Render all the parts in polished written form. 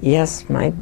Yes, my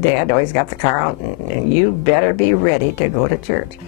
dad always got the car out, and you better be ready to go to church.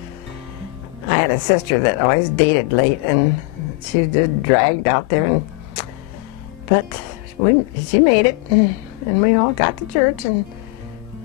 I had a sister that always dated late, and she just dragged out there, but she made it, and we all got to church, and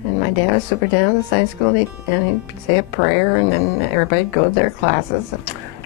my dad was superintendent of the Sunday school, and he'd say a prayer, and then everybody'd go to their classes.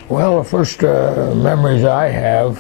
Well, the first memories I have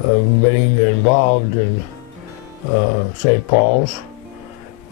of being involved in St. Paul's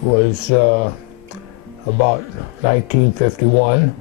was about 1951,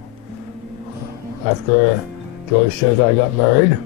after Joyce says I got married,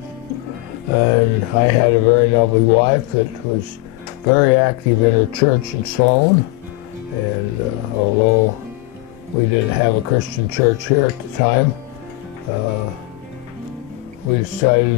and I had a very lovely wife that was very active in her church in Sloan, and although we didn't have a Christian church here at the time,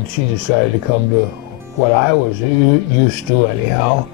she decided to come to what I was used to anyhow.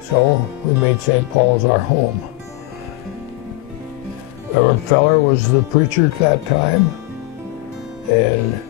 So we made St. Paul's our home. Reverend Feller was the preacher at that time, and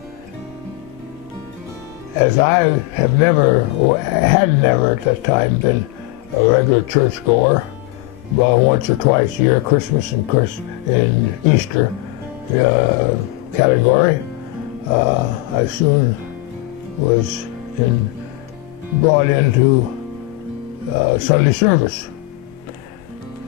as I had never at that time been a regular churchgoer, about once or twice a year, Christmas and Easter category, I soon was brought into Sunday service,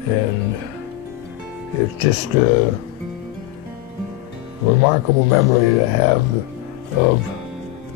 and it's just a remarkable memory to have of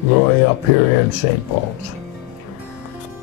growing up here in St. Paul's.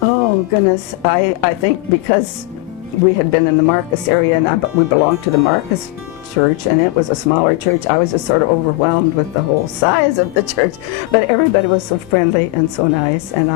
Oh goodness, I think because we had been in the Marcus area, and we belonged to the Marcus church, and it was a smaller church, I was just sort of overwhelmed with the whole size of the church, but everybody was so friendly and so nice, and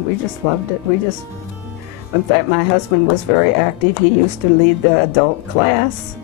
we just loved it. In fact, my husband was very active. He used to lead the adult class,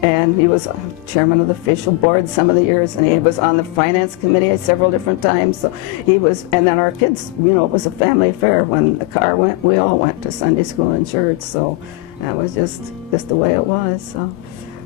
and he was chairman of the official board some of the years, and he was on the finance committee several different times. So and then our kids, it was a family affair. When the car went, we all went to Sunday school and church, so that was just the way it was. So.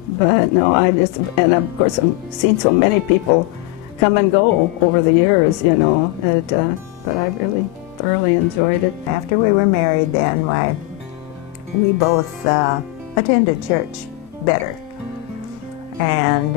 But no, and of course I've seen so many people come and go over the years, but I really thoroughly enjoyed it. After we were married then, we both attended church better. And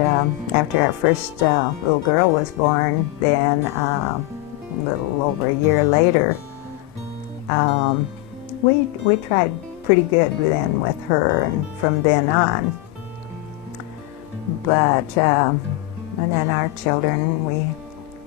after our first little girl was born, then a little over a year later, we tried pretty good then with her, and from then on. But and then our children,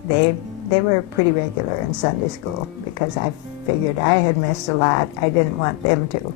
they were pretty regular in Sunday school, because I figured I had missed a lot. I didn't want them to.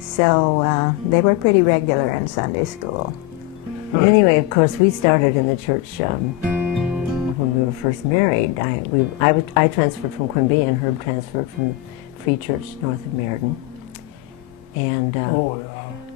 So they were pretty regular in Sunday school. Anyway, of course, we started in the church when we were first married. I transferred from Quimby, and Herb transferred from Free Church north of Meriden. And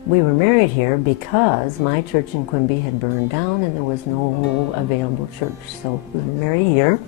we were married here because my church in Quimby had burned down and there was no available church. So we were married here.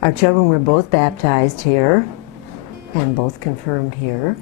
Our children were both baptized here and both confirmed here.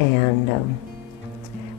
And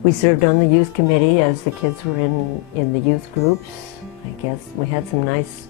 we served on the youth committee as the kids were in the youth groups. I guess we had some nice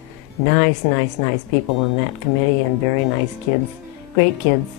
people on that committee, and very nice kids, great kids.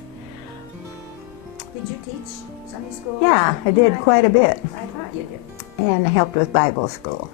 Did you teach Sunday school? Yeah, I did quite a bit. I thought you did. And I helped with Bible school.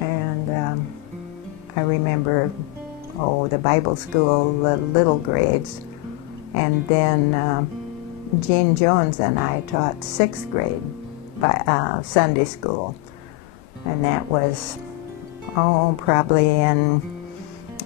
And I remember, the Bible school, the little grades. And then Jean Jones and I taught 6th grade Sunday school. And that was, probably in,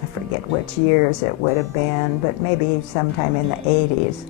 I forget which years it would have been, but maybe sometime in the 80s.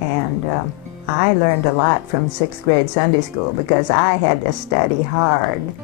And I learned a lot from 6th grade Sunday school, because I had to study hard,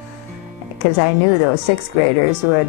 because I knew those 6th graders would,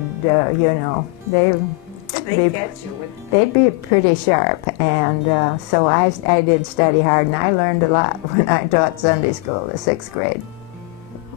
they'd be pretty sharp. And so I did study hard, and I learned a lot when I taught Sunday school, the 6th grade.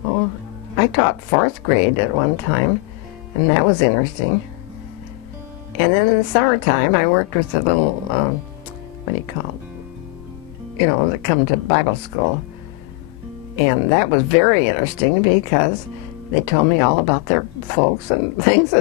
Oh, I taught 4th grade at one time, and that was interesting. And then in the summertime, I worked with a little, what do you call it? That come to Bible school. And that was very interesting, because they told me all about their folks and things,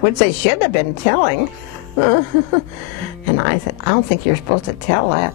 which they should have been telling. And I said, I don't think you're supposed to tell that.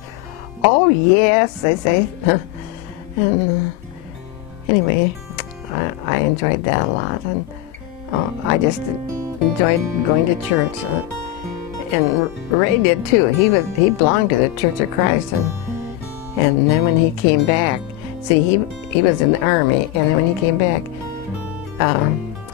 Oh, yes, they say. And anyway, I enjoyed that a lot. And I just enjoyed going to church. And Ray did too. He belonged to the Church of Christ. And then when he came back, see, he was in the Army, and then when he came back,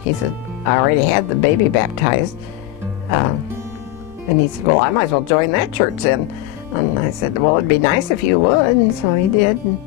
he said, I already had the baby baptized. And he said, well, I might as well join that church then. And I said, well, it'd be nice if you would. And so he did. And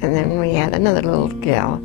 then we had another little gal.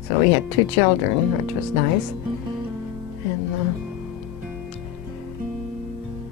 So we had 2 children, which was nice. And,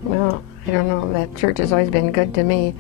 well, I don't know, that church has always been good to me.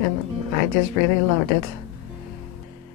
And I just really loved it.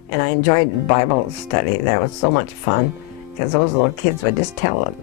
And I enjoyed Bible study. That was so much fun, because those little kids would just tell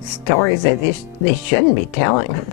stories that they shouldn't be telling.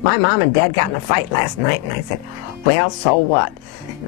My mom and dad got in a fight last night, and I said, well, so what?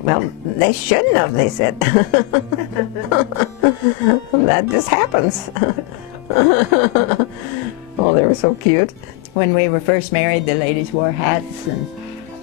Well, they shouldn't have, they said. That just happens. Oh, they were so cute. When we were first married, the ladies wore hats and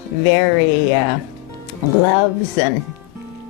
very gloves, and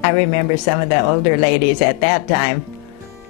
I remember some of the older ladies at that time,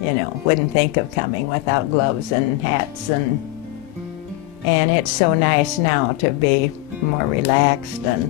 you know, wouldn't think of coming without gloves and hats, and it's so nice now to be more relaxed and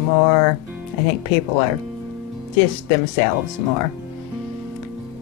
more, I think people are just themselves more,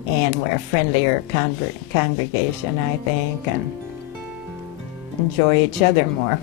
and we're a friendlier congregation, I think, and enjoy each other more.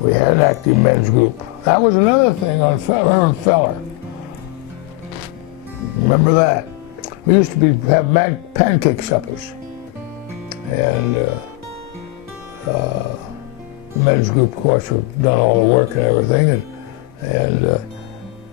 We had an active men's group. That was another thing on Reverend Feller. Remember that? We used to have pancake suppers. And the men's group, of course, had done all the work and everything. And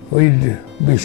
we'd be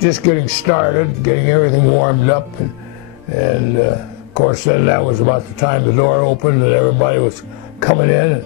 just getting started, getting everything warmed up. And of course, then that was about the time the door opened and everybody was coming in. And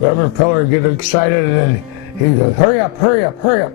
Reverend Feller would get excited, and then he'd go, hurry up, hurry up, hurry up.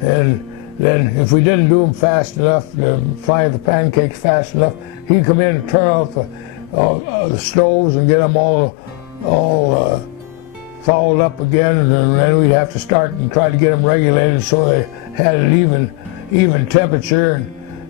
And then if we didn't do them fast enough, fry the pancakes fast enough, he'd come in and turn off the stoves and get them all fouled up again, and then we'd have to start and try to get them regulated so they had an even temperature.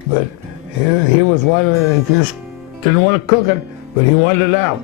But he was one that just didn't want to cook it, but he wanted it out.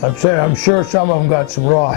I'm sure some of them got some raw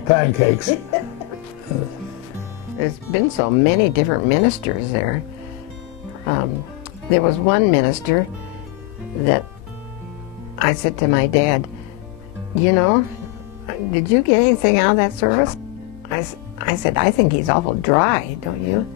pancakes. There's been so many different ministers there. There was one minister that I said to my dad, you know, did you get anything out of that service? I said, I think he's awful dry, don't you?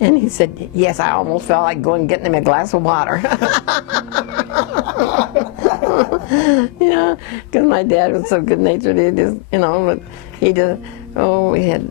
And he said, yes, I almost felt like going and getting him a glass of water. You know, because my dad was so good-natured, he just, you know, but he just, we had,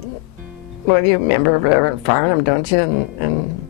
well, you remember Reverend Farnham, don't you? And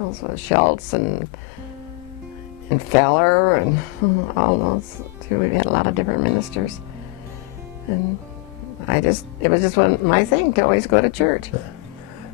also Schultz and Feller and all those, too. We had a lot of different ministers. And it was just my thing to always go to church.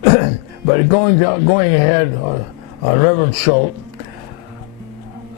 But going ahead on Reverend Schultz,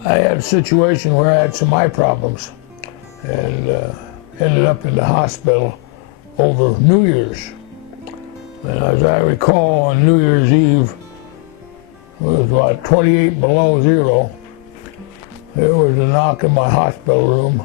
I had a situation where I had some eye problems and ended up in the hospital over New Year's. And as I recall, on New Year's Eve, it was about 28 below zero. There was a knock in my hospital room.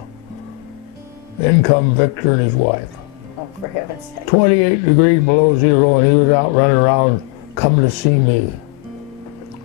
In come Victor and his wife. Oh, for heaven's sake. 28 degrees below zero, and he was out running around coming to see me.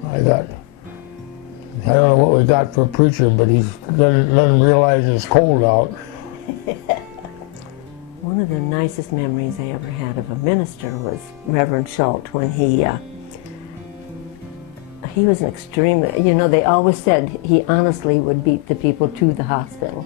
I thought, I don't know what we got for a preacher, but he doesn't realize it's cold out. One of the nicest memories I ever had of a minister was Reverend Schultz, when he was an extreme, you know, they always said he honestly would beat the people to the hospital.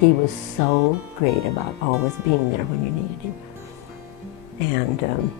He was so great about always being there when you needed him. And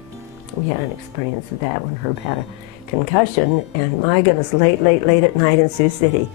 we had an experience of that when Herb had a concussion, and my goodness, late at night in Sioux City.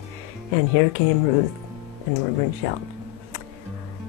And here came Ruth and Reverend Schultz.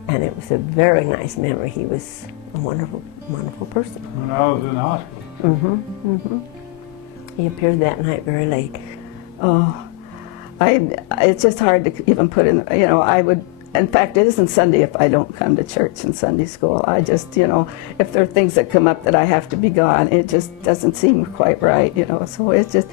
And it was a very nice memory. He was a wonderful, wonderful person. When I was in the hospital, He appeared that night very late. Oh, it's just hard to even put in, you know, I would, in fact, it isn't Sunday if I don't come to church and Sunday school. I just, you know, if there are things that come up that I have to be gone, it just doesn't seem quite right, you know, so it's just,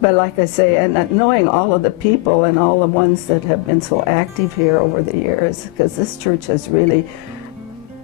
but like I say, and knowing all of the people and all the ones that have been so active here over the years, because this church has really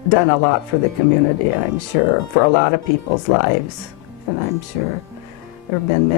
done a lot for the community, I'm sure, for a lot of people's lives, and I'm sure there have been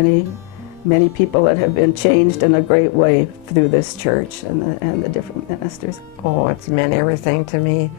many people that have been changed in a great way through this church and the different ministers. Oh, it's meant everything to me.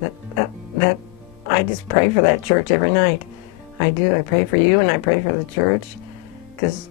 That I just pray for that church every night. I do. I pray for you and I pray for the church, because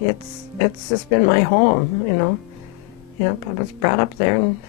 it's just been my home, you know. Yep, I was brought up there and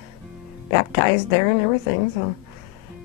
baptized there and everything, so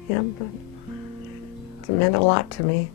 yeah, but it's meant a lot to me.